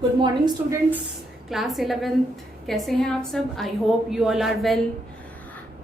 Good morning students, class 11th। कैसे हैं आप सब? I hope you all are well.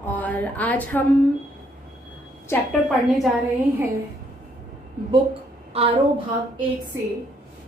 और आज हम चैप्टर पढ़ने जा रहे हैं बुक आरो भाग 1 से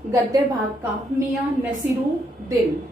गद्य भाग का मियां नसीरुद्दीन,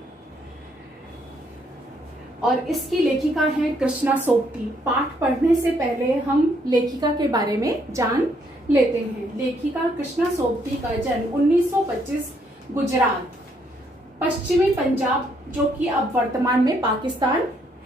और इसकी लेखिका है कृष्णा सोबती। पाठ पढ़ने से पहले हम लेखिका के बारे में जान लेते हैं। लेखिका कृष्णा सोबती का जन्म 1925 गुजरात, पश्चिमी पंजाब, जो कि अब वर्तमान में पाकिस्तान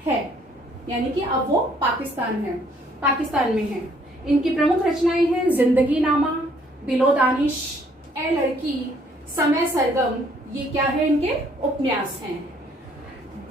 है, यानी कि अब वो पाकिस्तान में है। इनकी प्रमुख रचनाएं हैं जिंदगी नामा, दिलो दानिश, ए लड़की, समय सरगम, ये क्या है इनके उपन्यास हैं।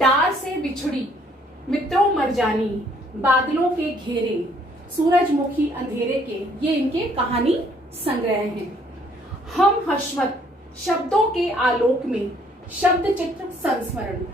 डार से बिछड़ी, मित्रों मरजानी, बादलों के घेरे, सूरजमुखी अंधेरे के, ये इनके कहानी संग्रह हैं। हम हशमत, शब्दों के आलोक में, शब्द चित्र संस्मरण।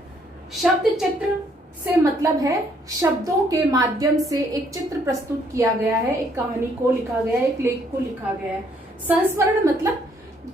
शब्द चित्र से मतलब है शब्दों के माध्यम से एक चित्र प्रस्तुत किया गया है, एक कहानी को लिखा गया है, एक लेख को लिखा गया है। संस्मरण मतलब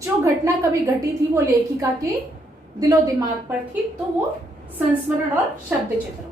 जो घटना कभी घटी थी वो लेखिका के दिलो दिमाग पर थी, तो वो संस्मरण और शब्द चित्र।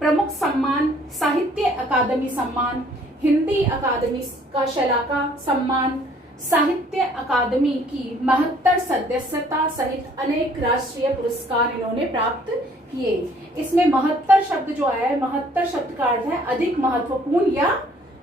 प्रमुख सम्मान, साहित्य अकादमी सम्मान, हिंदी अकादमी का शलाका सम्मान, साहित्य अकादमी की 72 सदस्यता सहित अनेक राष्ट्रीय पुरस्कार इन्होंने प्राप्त किए। इसमें 72 शब्द जो आया है, 72 शब्द का अर्थ है अधिक महत्वपूर्ण या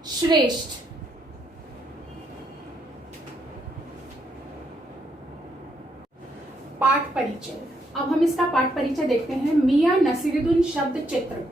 श्रेष्ठ। पाठ परिचय। अब हम इसका पाठ परिचय देखते हैं। मियां नसीरुद्दीन शब्द चित्र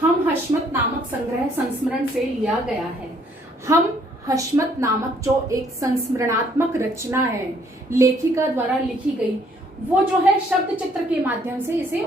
हम हशमत नामक संग्रह संस्मरण से लिया गया है। हम हशमत नामक जो एक संस्मरणात्मक रचना है लेखिका द्वारा लिखी गई, वो जो है शब्द चित्र के माध्यम से इसे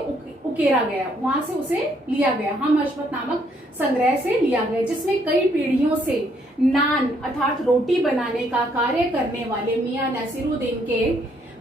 उकेरा गया, वहां से उसे लिया गया। हम हशमत नामक संग्रह से लिया गया, जिसमें कई पीढ़ियों से नान अर्थात रोटी बनाने का कार्य करने वाले मियां नसीरुद्दीन के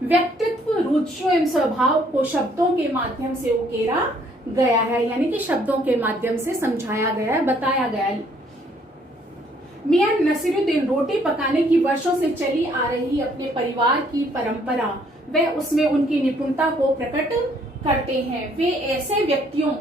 व्यक्तित्व, रुचियों एवं स्वभाव को शब्दों के माध्यम से उकेरा गया है, यानी कि शब्दों के माध्यम से समझाया गया है, बताया गया है। मियां नसीरुद्दीन रोटी पकाने की वर्षों से चली आ रही अपने परिवार की परंपरा व उसमें उनकी निपुणता को प्रकट करते हैं। वे ऐसे व्यक्तियों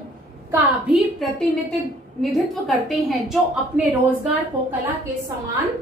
का भी प्रतिनिधित्व करते हैं जो अपने रोजगार को कला के समान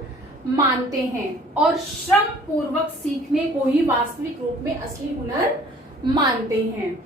मानते हैं और श्रम पूर्वक सीखने को ही वास्तविक रूप में असली हुनर मानते हैं।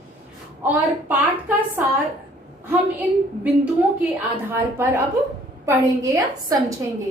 और पाठ का सार हम इन बिंदुओं के आधार पर अब पढ़ेंगे या समझेंगे।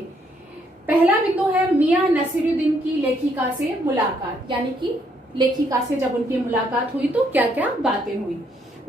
पहला बिंदु है मियां नसीरुद्दीन की लेखिका से मुलाकात, यानी कि लेखिका से जब उनकी मुलाकात हुई तो क्या क्या बातें हुई।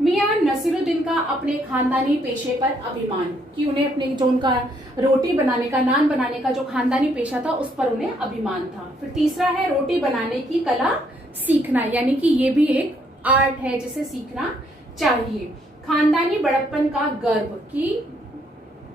मियां नसीरुद्दीन का अपने खानदानी पेशे पर अभिमान, कि उन्हें अपने जो उनका रोटी बनाने का, नान बनाने का जो खानदानी पेशा था उस पर उन्हें अभिमान था। फिर तीसरा है रोटी बनाने की कला सीखना, यानी कि ये भी एक आर्ट है जिसे सीखना चाहिए। खानदानी बड़प्पन का गर्व, कि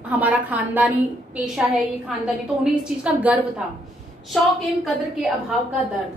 हमारा खानदानी पेशा है, ये खानदानी, तो उन्हें इस चीज का गर्व था। शौक एवं कद्र के अभाव का दर्द,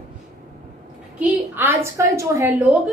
कि आजकल जो है लोग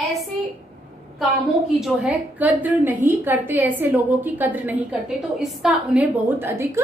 ऐसे कामों की जो है कद्र नहीं करते, ऐसे लोगों की कद्र नहीं करते, तो इसका उन्हें बहुत अधिक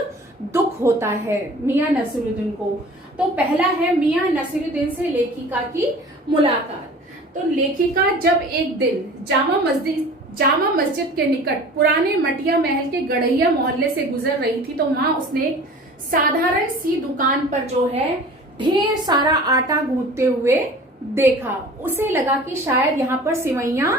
दुख होता है मियां नसीरुद्दीन को। तो पहला है मियां नसीरुद्दीन से लेखिका की मुलाकात। तो लेखिका जब एक दिन जामा मस्जिद के निकट पुराने मटिया महल के गढ़ैया मोहल्ले से गुजर रही थी, तो वहां उसने एक साधारण सी दुकान पर जो है ढेर सारा आटा गूंथते हुए देखा। उसे लगा कि शायद यहाँ पर सिवैयां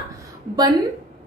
बन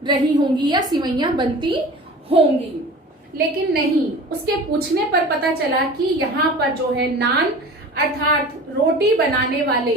रही होंगी या सिवैयां बनती होंगी, लेकिन नहीं। उसके पूछने पर पता चला कि यहाँ पर जो है नान अर्थात रोटी बनाने वाले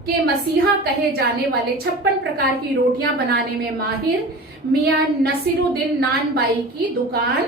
के मसीहा कहे जाने वाले 56 प्रकार की रोटियां बनाने में माहिर मियां नसीरुद्दीन नान बाई की दुकान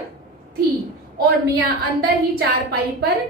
थी, और मियां अंदर ही चारपाई पर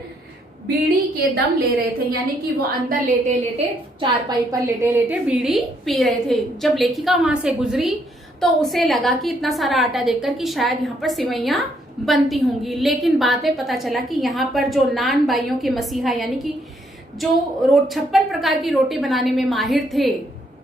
बीड़ी के दम ले रहे थे, यानी कि वो अंदर लेटे लेटे चारपाई पर लेटे लेटे बीड़ी पी रहे थे। जब लेखिका वहां से गुजरी तो उसे लगा कि इतना सारा आटा देखकर कि शायद यहाँ पर सिवैयां बनती होंगी, लेकिन बाद में पता चला कि यहाँ पर जो नान बाइयों के मसीहा, यानी कि जो 56 प्रकार की रोटी बनाने में माहिर थे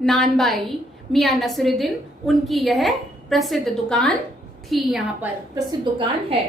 नान बाई मियां नसीरुद्दीन, उनकी यह प्रसिद्ध दुकान थी, यहाँ पर प्रसिद्ध दुकान है।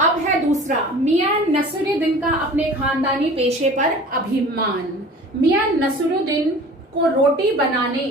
अब है दूसरा, मियां नसीरुद्दीन का अपने खानदानी पेशे पर अभिमान। मियां नसीरुद्दीन को रोटी बनाने,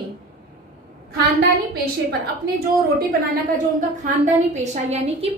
खानदानी पेशे पर, अपने जो रोटी बनाने का जो उनका खानदानी पेशा यानी कि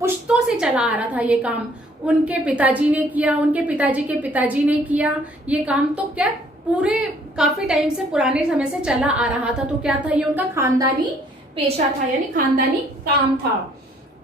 पुश्तों से चला आ रहा था ये काम, उनके पिताजी ने किया, उनके पिताजी के पिताजी ने किया ये काम, तो क्या पूरे काफी टाइम से, पुराने समय से चला आ रहा था। तो क्या था, ये उनका खानदानी पेशा था यानी खानदानी काम था।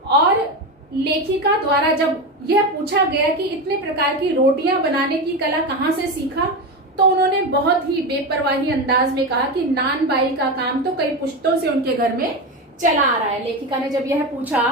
और लेखिका द्वारा जब यह पूछा गया कि इतने प्रकार की रोटियां बनाने की कला कहाँ से सीखा, तो उन्होंने बहुत ही बेपरवाही अंदाज में कहा कि नान बाई का काम तो कई पुश्तों से उनके घर में चला आ रहा है। लेखिका ने जब यह पूछा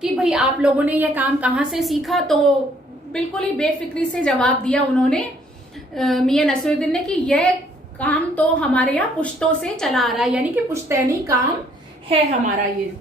कि भाई आप लोगों ने यह काम कहाँ से सीखा, तो बिल्कुल ही बेफिक्री से जवाब दिया उन्होंने, मियां नसीरुद्दीन ने, कि यह काम तो हमारे यहाँ पुश्तों से चला आ रहा है, यानी कि पुश्तैनी काम है हमारा ये।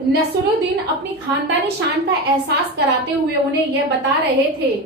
नसीरुद्दीन अपनी खानदानी शान का एहसास कराते हुए उन्हें यह बता रहे थे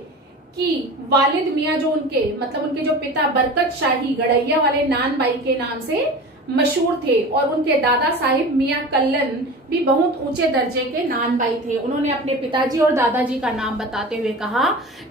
कि वालिद मियां जो उनके, मतलब उनके जो पिता बरकत शाही गड़ैया वाले नान बाई के नाम से मशहूर थे, और उनके दादा साहिब मियां कल्लन भी बहुत ऊंचे दर्जे के नान बाई थे। उन्होंने अपने पिताजी और दादाजी का नाम बताते हुए कहा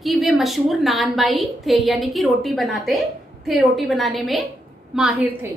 कि वे मशहूर नान बाई थे, यानी कि रोटी बनाते थे, रोटी बनाने में माहिर थे।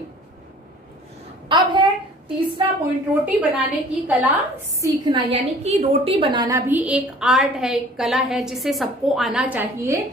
अब है तीसरा पॉइंट, रोटी बनाने की कला सीखना, यानी कि रोटी बनाना भी एक आर्ट है, एक कला है जिसे सबको आना चाहिए,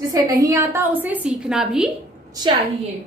जिसे नहीं आता उसे सीखना भी चाहिए।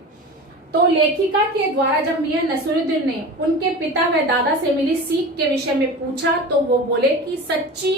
तो लेखिका के द्वारा जब मियां नसीरुद्दीन ने उनके पिता व दादा से मिली सीख के विषय में पूछा, तो वो बोले कि सच्ची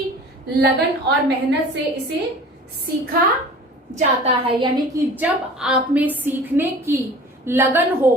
लगन और मेहनत से इसे सीखा जाता है, यानी कि जब आप में सीखने की लगन हो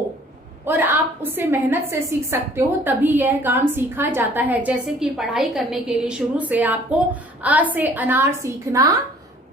और आप उससे मेहनत से सीख सकते हो, तभी यह काम सीखा जाता है। जैसे कि पढ़ाई करने के लिए शुरू से आपको अ से अनार सीखना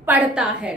पड़ता है,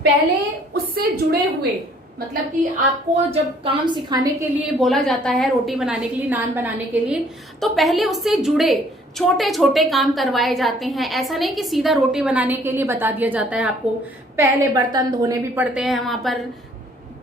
पहले उससे जुड़े हुए, मतलब कि आपको जब काम सिखाने के लिए बोला जाता है, रोटी बनाने के लिए, नान बनाने के लिए, तो पहले उससे जुड़े छोटे छोटे काम करवाए जाते हैं। ऐसा नहीं कि सीधा रोटी बनाने के लिए बता दिया जाता है आपको, पहले बर्तन धोने भी पड़ते हैं, वहां पर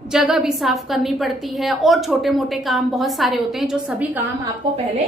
जगह भी साफ करनी पड़ती है, और छोटे मोटे काम बहुत सारे होते हैं जो सभी काम आपको पहले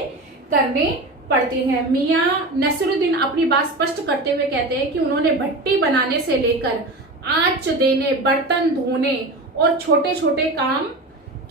करने पड़ते हैं। मियां नसीरुद्दीन अपनी बात स्पष्ट करते हुए कहते हैं कि उन्होंने भट्टी बनाने से लेकर आंच देने, बर्तन धोने और छोटे छोटे काम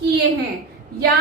किए हैं, या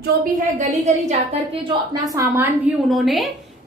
जो भी है गली गली जाकर के जो अपना सामान भी उन्होंने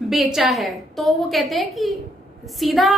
बेचा है। तो वो कहते हैं कि सीधा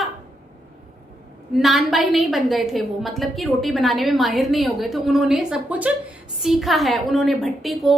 नानबाई नहीं बन गए थे वो, मतलब कि रोटी बनाने में माहिर नहीं हो गए थे, उन्होंने सब कुछ सीखा है। उन्होंने भट्टी को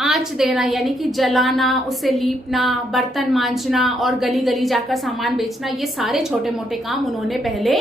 आंच देना यानी कि जलाना, उसे लीपना, बर्तन मांजना और गली गली जाकर सामान बेचना, ये सारे छोटे मोटे काम उन्होंने पहले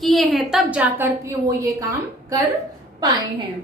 किए हैं, तब जाकर के वो ये काम कर पाए हैं।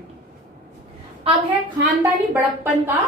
अब है खानदानी बड़प्पन का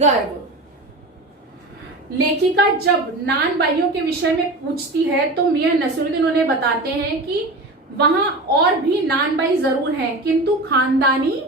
गर्व। लेखिका जब नान बाइयों के विषय में पूछती है तो मियां नसीरुद्दीन उन्हें बताते हैं कि वहां और भी नान बाई जरूर हैं, किंतु खानदानी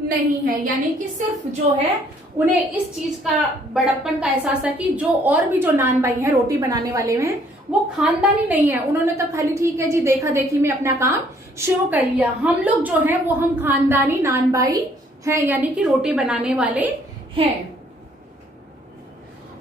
नहीं है, यानी कि सिर्फ जो है उन्हें इस चीज का बड़प्पन का एहसास है कि जो और भी जो नान बाई हैं, रोटी बनाने वाले हैं, वो खानदानी नहीं है। उन्होंने तो खाली ठीक है जी देखा देखी में अपना काम शुरू कर लिया। हम लोग जो है वो हम खानदानी नान बाई हैं, यानी कि रोटी बनाने वाले हैं।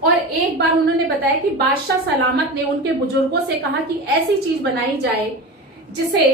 और एक बार उन्होंने बताया कि बादशाह सलामत ने उनके बुजुर्गों से कहा कि ऐसी चीज बनाई जाए जिसे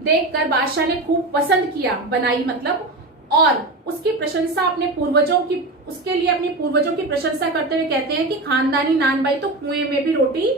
देखकर बादशाह ने खूब पसंद किया, बनाई मतलब, और उसकी प्रशंसा अपने पूर्वजों की, उसके लिए अपने पूर्वजों की प्रशंसा करते हुए कहते हैं कि खानदानी नान बाई तो कुएं में भी रोटी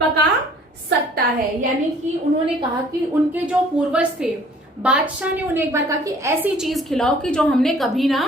पका सकता है। यानी कि उन्होंने कहा कि उनके जो पूर्वज थे, बादशाह ने उन्हें एक बार कहा कि ऐसी चीज खिलाओ कि जो हमने कभी ना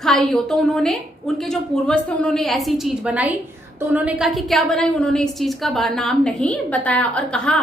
खाई हो। तो उन्होंने, उनके जो पूर्वज थे, उन्होंने ऐसी चीज बनाई। तो उन्होंने कहा कि क्या बनाई, उन्होंने इस चीज का नाम नहीं बताया और कहा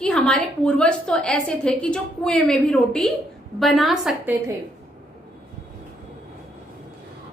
कि हमारे पूर्वज तो ऐसे थे कि जो कुएं में भी रोटी बना सकते थे।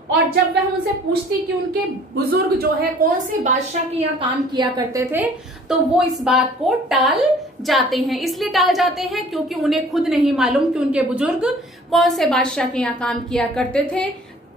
और जब वह उनसे पूछती कि उनके बुजुर्ग जो है कौन से बादशाह के यहाँ काम किया करते थे, तो वो इस बात को टाल जाते हैं। इसलिए टाल जाते हैं क्योंकि उन्हें खुद नहीं मालूम कि उनके बुजुर्ग कौन से बादशाह के यहाँ काम किया करते थे,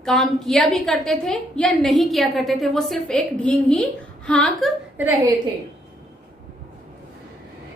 काम किया भी करते थे या नहीं किया करते थे, वो सिर्फ एक ढींग ही हाँक रहे थे।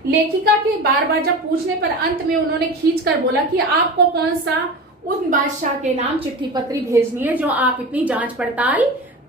लेखिका के बार बार जब पूछने पर अंत में उन्होंने खींच कर बोला कि आपको कौन सा उन बादशाह के नाम चिट्ठी पत्री भेजनी है जो आप इतनी जांच पड़ताल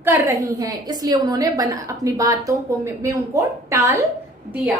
कर रही हैं। इसलिए उन्होंने अपनी बातों को में उनको टाल दिया।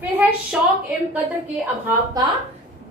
फिर है शौक एवं कद्र के अभाव का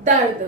दर्द।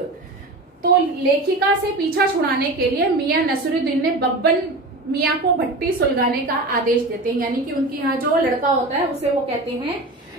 तो लेखिका से पीछा छुड़ाने के लिए मियां नसीरुद्दीन ने बब्बन मियां को भट्टी सुलगाने का आदेश देते हैं, यानी कि उनके यहाँ जो लड़का होता है उसे वो कहते हैं,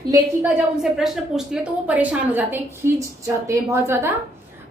लेखिका जब उनसे प्रश्न पूछती है तो वो परेशान हो जाते हैं, खींच जाते हैं, बहुत ज्यादा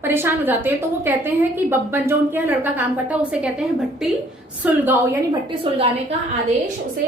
परेशान हो जाते हैं। तो वो कहते हैं कि बब्बन जो उनके यहाँ लड़का काम करता है उसे कहते हैं भट्टी सुलगाओ, यानी भट्टी सुलगाने का आदेश उसे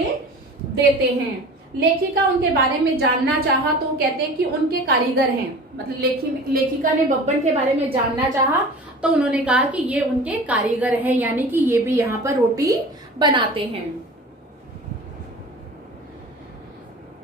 देते हैं। लेखिका उनके बारे में जानना चाहा तो वो कहते हैं कि उनके कारीगर हैं, मतलब लेखिका ने बब्बन के बारे में जानना चाहा तो उन्होंने कहा कि ये उनके कारीगर हैं, यानी कि ये भी यहाँ पर रोटी बनाते हैं।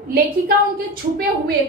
लेखिका उनके छुपे हुए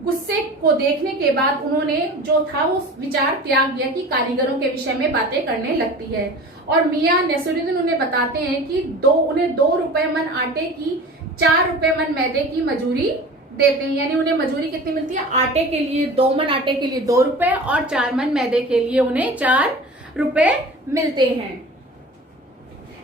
गुस्से को देखने के बाद उन्होंने जो था वो विचार त्याग दिया कि कारीगरों के विषय में बातें करने लगती है। और मियां नसीरुद्दीन उन्हें बताते हैं कि उन्हें 2 रुपए मन आटे की 4 रुपए मन मैदे की मजूरी देते हैं, यानी उन्हें मजूरी कितनी मिलती है, आटे के लिए 2 मन आटे के लिए 2 रुपए और 4 मन मैदे के लिए उन्हें 4 रुपए मिलते हैं।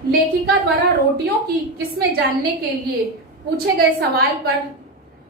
लेखिका द्वारा रोटियों की किस्में जानने के लिए पूछे गए सवाल पर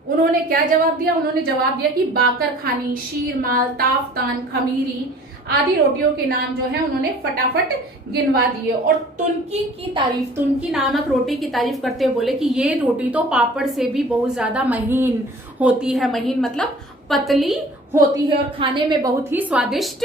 उन्होंने क्या जवाब दिया, उन्होंने जवाब दिया कि बाकर खानी, शीरमाल, ताफतान, खमीरी आदि रोटियों के नाम जो है उन्होंने फटाफट गिनवा दिए। और तुनकी नामक रोटी की तारीफ करते हुए बोले कि ये रोटी तो पापड़ से भी बहुत ज्यादा महीन होती है, महीन मतलब पतली होती है और खाने में बहुत ही स्वादिष्ट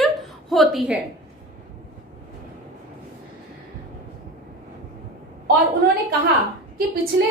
होती है। और उन्होंने कहा कि पिछले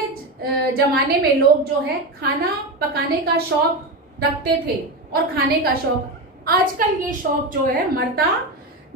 जमाने में लोग जो है खाना पकाने का शौक रखते थे और खाने का शौक, आजकल ये शौक जो है मरता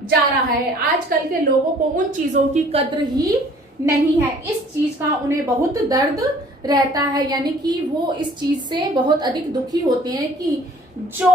जा रहा है। आजकल के लोगों को उन चीजों की कद्र ही नहीं है, इस चीज का उन्हें बहुत दर्द रहता है, यानी कि वो इस चीज से बहुत अधिक दुखी होते हैं कि जो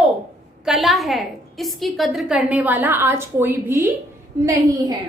कला है इसकी कद्र करने वाला आज कोई भी नहीं है।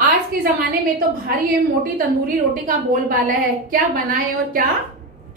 आज के जमाने में तो भारी एवं मोटी तंदूरी रोटी का बोलबाला है, क्या बनाएं और क्या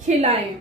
खिलाएं।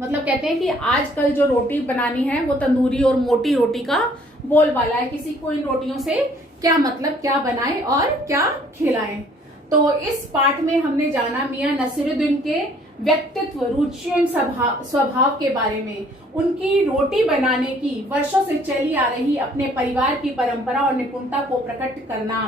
मतलब कहते हैं कि आजकल जो रोटी बनानी है वो तंदूरी और मोटी रोटी का बोलबाला है, किसी को इन रोटियों से क्या मतलब, क्या बनाएं और क्या खिलाएं। तो इस पाठ में हमने जाना मियां नसीरुद्दीन के व्यक्तित्व, रुचियों, स्वभाव के बारे में, उनकी रोटी बनाने की वर्षों से चली आ रही अपने परिवार की परंपरा और निपुणता को प्रकट करना,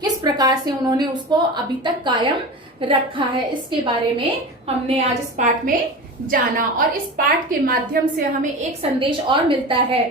किस प्रकार से उन्होंने उसको अभी तक कायम रखा है, इसके बारे में हमने आज इस पाठ में जाना। और इस पाठ के माध्यम से हमें एक संदेश और मिलता है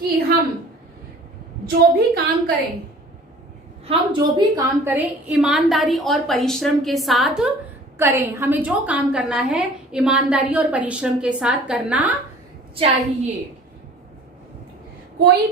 कि हम जो भी काम करें ईमानदारी और परिश्रम के साथ करें। हमें जो काम करना है ईमानदारी और परिश्रम के साथ करना चाहिए। कोई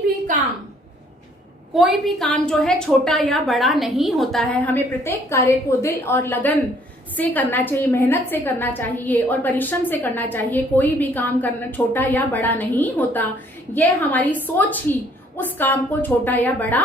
भी काम जो है छोटा या बड़ा नहीं होता है। हमें प्रत्येक कार्य को दिल और लगन से करना चाहिए, मेहनत से करना चाहिए और परिश्रम से करना चाहिए। कोई भी काम करना छोटा या बड़ा नहीं होता। यह हमारी सोच ही उस काम को छोटा या बड़ा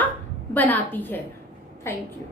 बनाती है। Thank you.